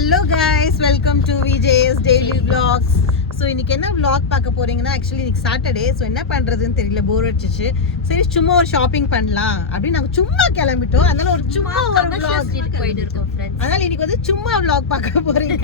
Hello guys, welcome to VJ's Daily Vlogs. So இன்றைக்கி என்ன vlog பார்க்க போகிறீங்கன்னா ஆக்சுவலி இன்றைக்கி சாட்டர்டே. ஸோ என்ன பண்ணுறதுன்னு தெரியல, போர் அடிச்சிச்சு. சரி சும்மா ஒரு ஷாப்பிங் பண்ணலாம் அப்படின்னு நாங்கள் சும்மா கிளம்பிட்டோம். அதனால ஒரு சும்மா ஒரு vlog போயிட்டு இருக்கோம் ஃப்ரெண்ட்ஸ். அதனால இன்னைக்கு வந்து சும்மா vlog பார்க்க போறீங்க.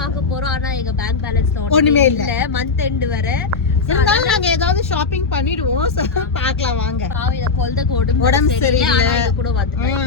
பார்க்க போறோம். ஆனா எங்க பேங்க் பேலன்ஸ்ல ஒண்ணுமே இல்ல. மந்த் எண்ட் வர இருந்தாலும் நாங்க ஏதாவது ஷாப்பிங் பண்ணிடுவோம். பார்க்கலாம் வாங்க. பாவில கொல்தக்கு உடம்பு சரியில்லை. ஆனா இங்க கூட வந்துட்டேன்.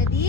ரெடி?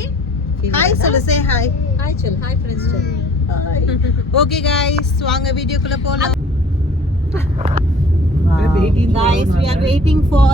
ஹாய் சொல்லு, சே ஹாய். ஹாய் சொல். ஹாய் ஃப்ரெண்ட்ஸ் சொல். ஓகே गाइस, வாங்க வீடியோக்குள்ள போலாம். Guys, we are waiting for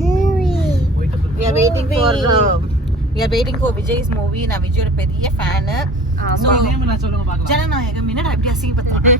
movie. We are waiting for Vijay's movie. நான் விஜயோட பெரிய ஃபேன். ஆமா. சொல்லுங்க பார்க்கலாம். ஜனநாயகம் என்னடா இப்படி அசிங்கப்படுத்துறாங்க.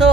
சோ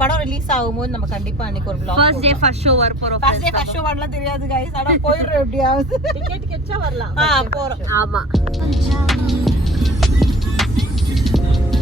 படம் ரிலீஸ் ஆகும்போது நம்ம கண்டிப்பா அன்னைக்கு ஒரு vlog. First day first show வர போறோம். ஃபர்ஸ்ட் டே ஃபர்ஸ்ட் ஷோ வரலாம் தெரியாது गाइस. ஆனா போயிடுறோம் எப்படியாவது. டிக்கெட் கெச்சா வரலாம். போறோம். ஆமா.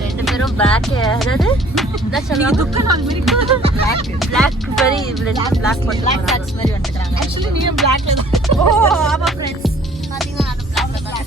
ரெண்டு பேரும் black என்னது? நான் சொல்லுங்க துக்கனால் மிரிக்கு. black very black ஷர்ட்ஸ் மாதிரி வந்துட்டாங்க. एक्चुअली நீ blackல தான். ஓ ஆமா फ्रेंड्स. பாத்தீங்கன்னா நான் blackல தான்.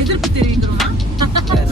எதிர்ப்பு தெரிவிக்கிறோமா?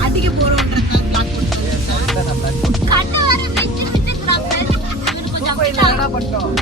அதிக போறோம்ன்றத பிளாக் போட்டு கண்ணு வர வெச்சு வெச்சுறாங்க. இவனுக்கு கொஞ்சம் என்னடா பண்ணோம்.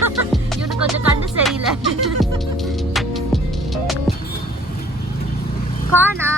இவனுக்கு கொஞ்சம் கண்ணு சரியில்லை. கானா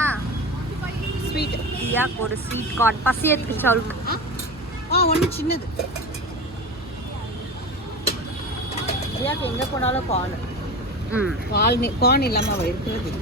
ஸ்வீட் யா ஒரு ஸ்வீட் கார்ன் பசியத்துக்கு சொல்லுங்க. ஒண்ணு சின்னது. ரியாக்கு எங்க போனாலும் கார்ன் இல்லாம அவ இருக்கிறது.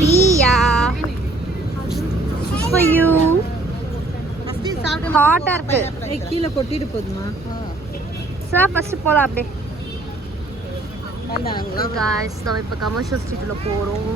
டியா for you ஹாட்டா இருக்கு. கீழ கொட்டிட்டு போதுமா? சார் ஃபர்ஸ்ட் போலாம் அப்படியே. வந்தாங்களா गाइस நம்ம இப்ப கமர்ஷியல் ஸ்ட்ரீட்ல போறோம்.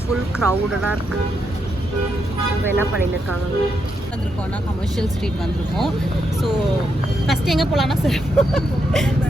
ஃபுல் கிரவுடடா இருக்கு. என்ன பண்ணிட்டு இருக்காங்க? வந்திருக்கோம்னா கமர்ஷியல் ஸ்ட்ரீட் வந்திருக்கோம். ஸோ ஃபஸ்ட்டு எங்கே போகலான்னா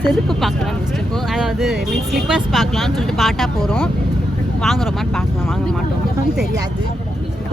செருப்பு பார்க்கலாம்னு வச்சுருக்கோம். அதாவது மீன்ஸ் ஸ்லிப்பர்ஸ் பார்க்கலான்னு சொல்லிட்டு பாட்டா போகிறோம். வாங்குறோமான்னு பார்க்கலாம். வாங்க மாட்டோம் தெரியாது.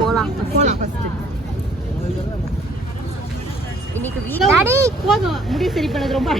போலாம் ஃபஸ்ட்டு. இன்னைக்கு டாடி போதும் முடி சரி பண்ணது ரொம்ப.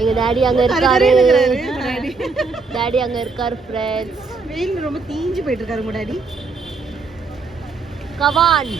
எங்க டாடி அங்க இருக்காரு. டாடி அங்க இருக்காரு ஃப்ரெண்ட்ஸ். வெயில் ரொம்ப தீஞ்சு போயிட்டு இருக்காரு உங்க டாடி. கவான்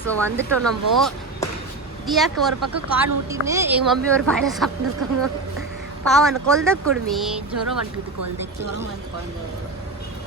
ஸோ வந்துட்டோம் நம்ம. தியாக்கு ஒரு பக்கம் கான் ஊட்டின்னு எங்கள் மம்மி ஒரு பாயில சாப்பிட்டு இருக்காங்க. பாவம் அந்த கொல்த குடுமி ஜுரம் வந்துட்டு கொல்தைக்கு. ஜுரம் வந்து குழந்தை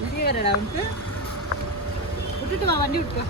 வெளியே வரடா வந்து விட்டுட்டு வா, வண்டி விட்டு.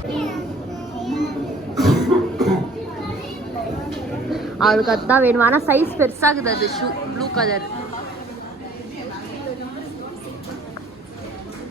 அவளுக்கு அதுதான் வேணும். ஆனால் சைஸ் பெருசாகுது அது ஷூ ப்ளூ கலர்.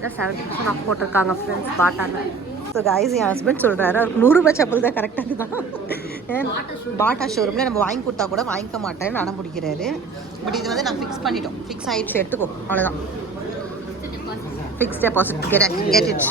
70% ஆஃப் போட்டிருக்காங்க ஃப்ரெண்ட்ஸ் பாட்டால. ஸோ காய்ஸ் என் ஹஸ்பண்ட் சொல்கிறாரு அவருக்கு 100 ரூபாய் செப்பல் தான் கரெக்டாக தான். பாட்டா ஷோரூமில் நம்ம வாங்கி கொடுத்தா கூட வாங்கிக்க மாட்டேன்னு அடம் பிடிக்கிறாரு. பட் இது வந்து நாங்கள் ஃபிக்ஸ் பண்ணிட்டோம். ஃபிக்ஸ் ஆகிடுச்சு, எடுத்துக்கோ அவ்வளோதான். Fix deposit get it.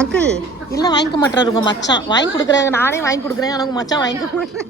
Uncle இல்லை வாங்கிக்க மாட்டாரு உங்கள் மச்சான். வாங்கி கொடுக்குறாங்க, நானே வாங்கி கொடுக்குறேன். ஆனால் உங்கள் மச்சான் வாங்கிக்க மாட்டேன்.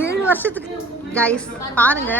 7 வருஷத்துக்கு கைஸ் பாருங்க.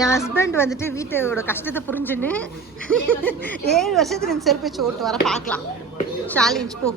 என் ஹஸ்பண்ட் வந்துட்டு வீட்டோட கஷ்டத்தை புரிஞ்சுன்னு 7 வருஷத்துக்கு இந்த செருப்பு வச்சு ஓட்டு வர பார்க்கலாம். சேலஞ்ச் போ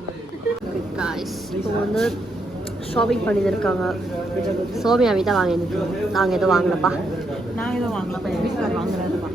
காய்ஸ். இப்போ வந்து ஷாப்பிங் பண்ணிட்டு இருக்காங்க. சோமி அவி தான் வாங்கிட்டு. நாங்கள் எதுவும் வாங்கலப்பா. நான் எதுவும் வாங்கலப்பா. என் வீட்டுக்கார் வாங்குறாருப்பா.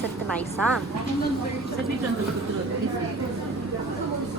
செட்டு நைஸா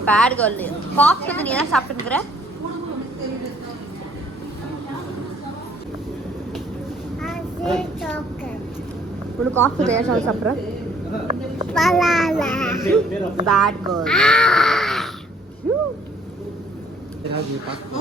பேட் கேர்ள். காஃபி நீ தான் சாப்பிட்டுங்கிற. உனக்கு காஃபி தான் சாப்பிட்டு சாப்பிட்ற. Bad girl.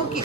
ஓகே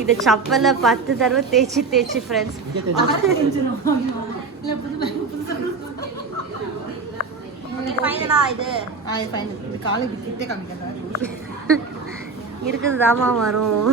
இது சப்பலை 10 தடவை தேய்ச்சி ஃப்ரெண்ட்ஸ். ஃபைனலா இது ஃபைனல். இது காலேஜ் கிட்டே காமிக்கிறாரு. இருக்குது தாமா வரும்.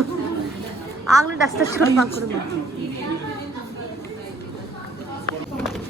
அவங்களும் டஸ்ட் டச் கொடுப்பாங்க கொடுங்க.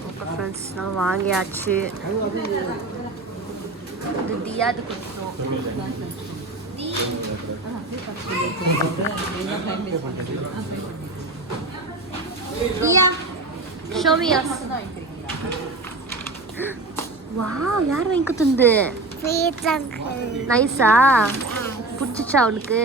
ஓகே ஃப்ரெண்ட்ஸ் நான் வாங்கியாச்சு. இது தியாது கொடுத்தோம். Show me yours. வாவ், யார் வாங்கி கொடுத்தது? நைஸா? பிடிச்சிச்சா உனக்கு?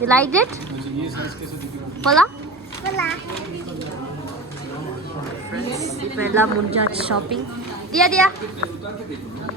You liked it? போலாம்? இப்போ எல்லாம் முடிஞ்சாச்சு ஷாப்பிங். தியா தியா.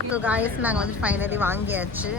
ஸோ காய்ஸ் நாங்கள் வந்து ஃபைனலி வாங்கியாச்சு.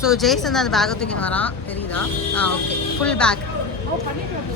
ஸோ ஜெய்சன் அந்த பேக்கை தூக்கின்னு வரான், தெரியுதா? Okay, full bag,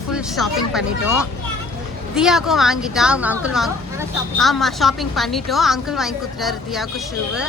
full shopping பண்ணிட்டோம். தியாவுக்கும் வாங்கிட்டா, அவங்க அங்கிள் ஆமாம் ஷாப்பிங் பண்ணிட்டோம். அங்கிள் வாங்கி கொடுத்துட்டாரு தியாவுக்கு ஷூவு.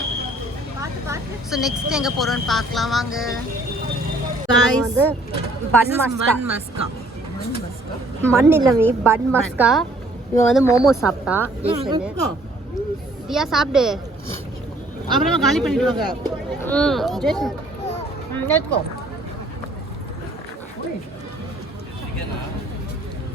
ஸோ நெக்ஸ்ட் எங்கே போகிறோன்னு பார்க்கலாம் வாங்க. வந்து பன் மஸ்கா. மண் இல்லவே பன் மஸ்கா. இவன் வந்து மோமோ சாப்பிட்டா. தியா சாப்பிடு. அப்புறமா காலி பண்ணிடுவாங்க. ஜெய்சன் எடுத்துக்கோ.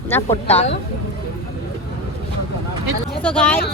என்ன பொட்டா? ஸோ காய்ஸ்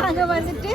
நாங்கள் வந்துட்டு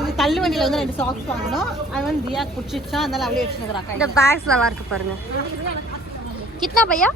இது தள்ளு வண்டியில் வந்து 2 சாக்ஸ் வாங்கினோம். அது வந்து தியாக்கு பிடிச்சிச்சா, அதனால அப்படியே வச்சுருக்குறாக்கா. இந்த பேக்ஸ் நல்லா இருக்கு பாருங்க. கிतना भैया?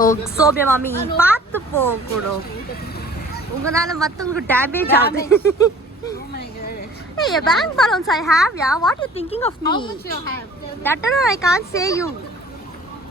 ஓ சோபியா மாமி பார்த்து போகணும், உங்களால மற்றவங்களுக்கு டேமேஜ் ஆகுது. Hey, bank balance I have, yeah. What you thinking of me? How much you have? That one I can't say you.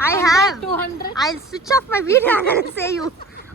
I have 200. I'll switch off my video and I'll say you,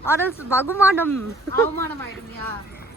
or else bagumanam. அவமானம் ஆயிடுமியா?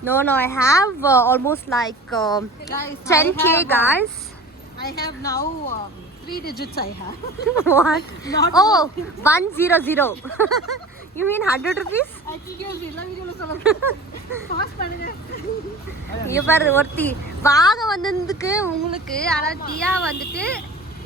No, I have almost like Guys, 10k guys. I have now 3 digits I have. What? Not Oh, 100. You mean 100 rupees? Excuse me, நான் வீடியோல சொல்றேன். Pass பண்ணுங்க. இங்க பாரு ஒருத்தி வாங்க வந்ததுக்கு உங்களுக்கு. ஆனா தியா வந்துட்டு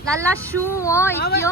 நல்லா ஷூவோ ஐயோ.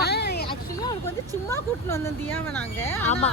ஆக்சுவலி அவளுக்கு வந்து சும்மா கூட்டிட்டு வந்த தியாவை நாங்க. ஆமா,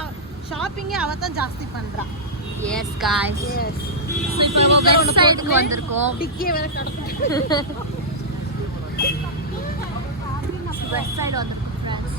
ஷாப்பிங்கே அவ தான் ஜாஸ்தி பண்றா. S guys. சோ இப்போ நம்ம வெஸ்ட் சைடுக்கு வந்திருக்கோம். டிக்கியே வேற கடந்து. வெஸ்ட் சைடு வந்திருக்கோம் फ्रेंड्स.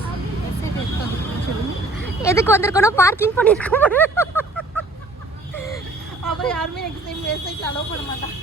எதுக்கு வந்திருக்கோம்? பார்க்கிங் பண்ணிருக்கோம். அப்புறம் யாருமே நெக்ஸ்ட் டைம் வெஸ்ட் சைடுல அலோவ் பண்ண மாட்டாங்க.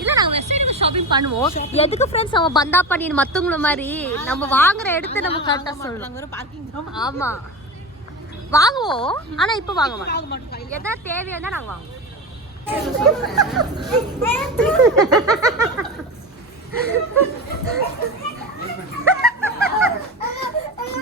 இல்ல நாங்க வெஸ்ட் சைடுக்கு ஷாப்பிங் பண்ணுவோம். எதுக்கு फ्रेंड्स அவ பந்தா பண்ணி மத்தவங்கள மாதிரி நம்ம வாங்குற இடத்தை நம்ம கரெக்ட்டா சொல்லணும். நாங்க ஒரு பார்க்கிங் தான். ஆமா வாங்குவோம், ஆனா இப்ப வாங்க மாட்டோம். வாங்க மாட்டோம். எதா தேவையா நாங்க வாங்குவோம்.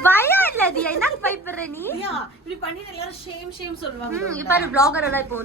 பயம் இல்ல தியா, என்ன பயப்படுற நீ? இப்படி பண்ணி எல்லாரும் ஷேம் சொல்லுவாங்க. இப்ப பாரு vlogger எல்லாம் இப்போ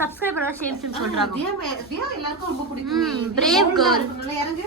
சப்ஸ்கிரைபர் எல்லாம் ஷேம் சொல்றாங்க. தியா எல்லாருக்கும் ரொம்ப பிடிக்கும். Brave girl. இறங்கு.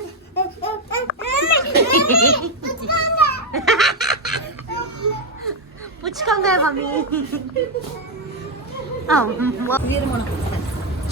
புச்சுக்கோங்க மம்மி. வீரமான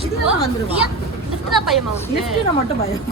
இதுல வந்துருவா. தியா லிஃப்ட் தான் பயமா உனக்கு? லிஃப்ட்ல மட்டும் பயம்,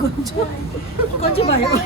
கொஞ்சம் பயம்.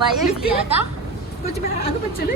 பயம் இல்லையாடா? கொஞ்சம் பயம். அது பச்சல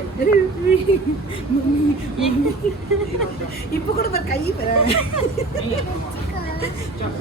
இப்போ கூட பாரு கை பெற.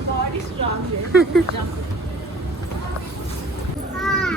பாடி ஸ்ட்ராங்.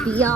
தியா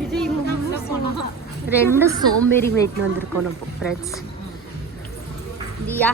விஜய் மூவில போனா 2 சோம்பேறி வெயிட்ல வந்திருக்கோம் நம்ம ஃப்ரெண்ட்ஸ். தியா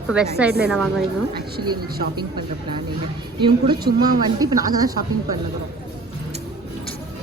இப்போ வெஸ்ட் சைடில் என்ன வாங்குறீங்க? ஆக்சுவலி எங்களுக்கு ஷாப்பிங் பண்ணுற பிளான் இல்லை. இவங்க கூட சும்மா வந்துட்டு இப்போ நாங்கள் தான் ஷாப்பிங் பண்ணுறோம்.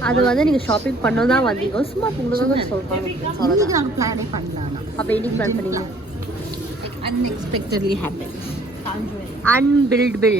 அது வந்து நீங்கள் ஷாப்பிங் பண்ண தான் வந்தீங்க, சும்மா உங்களுக்கு சொல்கிறாங்க. இன்னைக்கு நாங்கள் பிளானே பண்ணலாம். அப்போ இன்னைக்கு பிளான் பண்ணீங்க? Unexpectedly happen. அன்பில்டபிள்.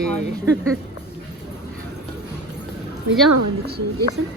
நிஜமா வந்துச்சு ஜேசன்.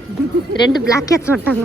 2 பிளாக் கேட்ஸ் வந்துட்டாங்க.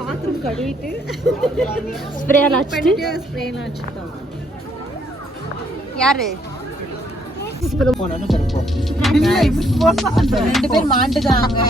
பாத்ரூம் கழுவிட்டு ஸ்ப்ரே அடிச்சிட்டு யாரு 2 பேர் மாண்டுறாங்க.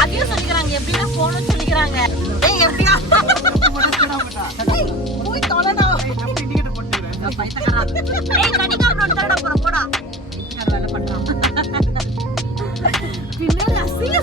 அதையும் சொல்லிக்கிறாங்க, எப்படின்னா போகணும்னு சொல்லிக்கிறாங்க. போய் தொலைடா. பின்னாடி அசிங்க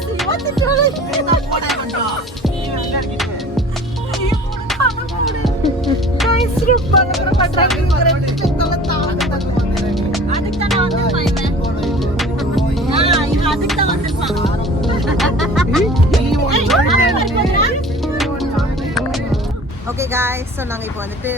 காய்ஸ், ஸோ நாங்கள் இப்போ வந்துட்டு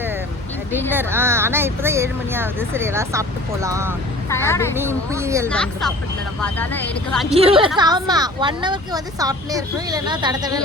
டின்னர் ஆனால் இப்போ தான் 7 மணி ஆகுது. சரி எல்லாம் சாப்பிட்டு போகலாம் அப்படின்னு இம்பீரியல் சாப்பிடல நம்ம, அதால எனக்கு ஆமாம் 1 ஹவருக்கு வந்து சாப்பிட்டே இருக்கும், இல்லைன்னா தடவை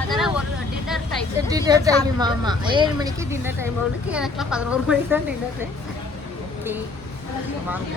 அதெல்லாம் ஒரு டின்னர் டைம். டின்னர் டைம் ஆமாம் 7 மணிக்கு டின்னர் டைம். அவளுக்கு எனக்குலாம் 11 மணிக்கு தான் டின்னர் டைம். ஓகே வாங்க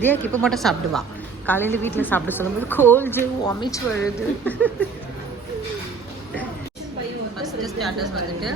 தியாக்கு இப்போ மட்டும் சாப்பிடுவா. காலையில் வீட்டில் சாப்பிட சொல்லும்போது கோல்டு வாமிட் வருது. ஃபஸ்ட்டு ஸ்டார்டர்ஸ் வந்துட்டு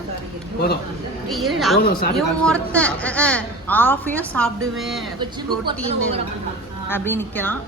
இவன் ஒருத்தன் ஆஃபையும் சாப்பிடுவேன் ப்ரோட்டீன் அப்படின்னு நிற்கிறான்.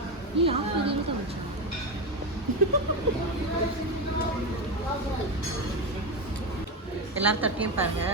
எல்லாரும் தட்டியும் பாருங்க.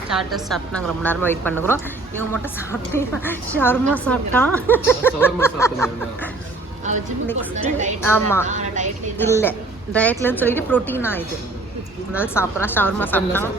ஸ்டார்டர்ஸ் சாப்பிட்டு நாங்கள் ரொம்ப நேரமாக வெயிட் பண்ணுறோம். இவங்க மட்டும் சாப்பிட்டு ஷவர்மா சாப்பிட்டான். நெக்ஸ்ட்டு ஆமாம் இல்லை டயட்லன்னு சொல்லிட்டு ப்ரோட்டீன் ஆயிடுது, அதனால சாப்பிட்றான். ஷவர்மா சாப்பிட்டான்.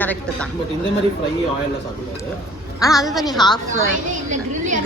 கரெக்டு தான். பட் இந்த மாதிரி ஃப்ரை ஆயிலில் சாப்பிடாது. அதுதான் நீ ஹாஃப்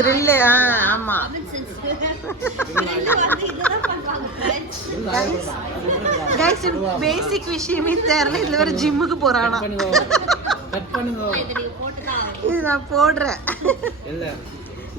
கிரில்லு. ஆமாம் கைஸ் பேசிக் விஷயமே தெரியல. இதில் வேறு ஜிம்முக்கு போகிறானா. இது நான் போடுறேன்.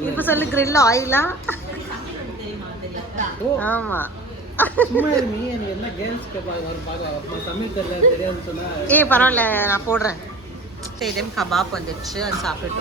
இப்போ சொல்லு கிரில் ஆயிலா? ஆமாம் பரவாயில்ல நான் போடுறேன். சரி இதே கபாப் வந்துடுச்சு, அது சாப்பிட்டு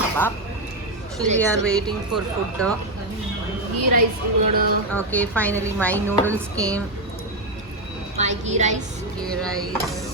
kebab. So we are waiting for food. Ghee rice. Okay finally my noodles came. My ghee rice.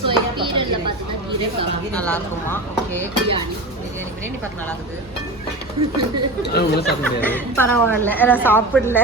So பீரியட்ல பார்த்தீங்கன்னா கீ ரைஸ் நல்லா இருக்குமா? ஓகே பிரியாணி பிரியாணி பார்க்க நல்லா இருக்குது. பரவாயில்ல நான் சாப்பிடல.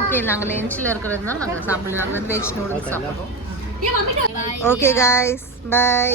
ஓகே நாங்கள் லஞ்சில் இருக்கிறதுனால நாங்கள் சாப்பிடல. நாங்கள் வெஜ் நூடுல்ஸ் சாப்பிடுவோம். Okay guys by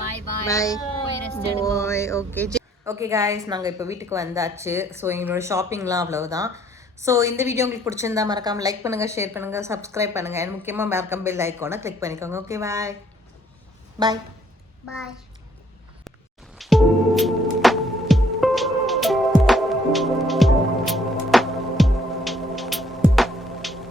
bye bye. Okay guys நாங்கள் இப்போ வீட்டுக்கு வந்தாச்சு. ஸோ எங்களோட ஷாப்பிங்லாம் அவ்வளவுதான். ஸோ இந்த வீடியோ உங்களுக்கு பிடிச்சிருந்தா மறக்காமல் லைக் பண்ணுங்கள், ஷேர் பண்ணுங்கள், சப்ஸ்கிரைப் பண்ணுங்கள். அண்ட் முக்கியமாக மறக்காம பெல் ஐக்கானை கிளிக் பண்ணிக்கோங்க. ஓகே பாய் பாய் பாய்.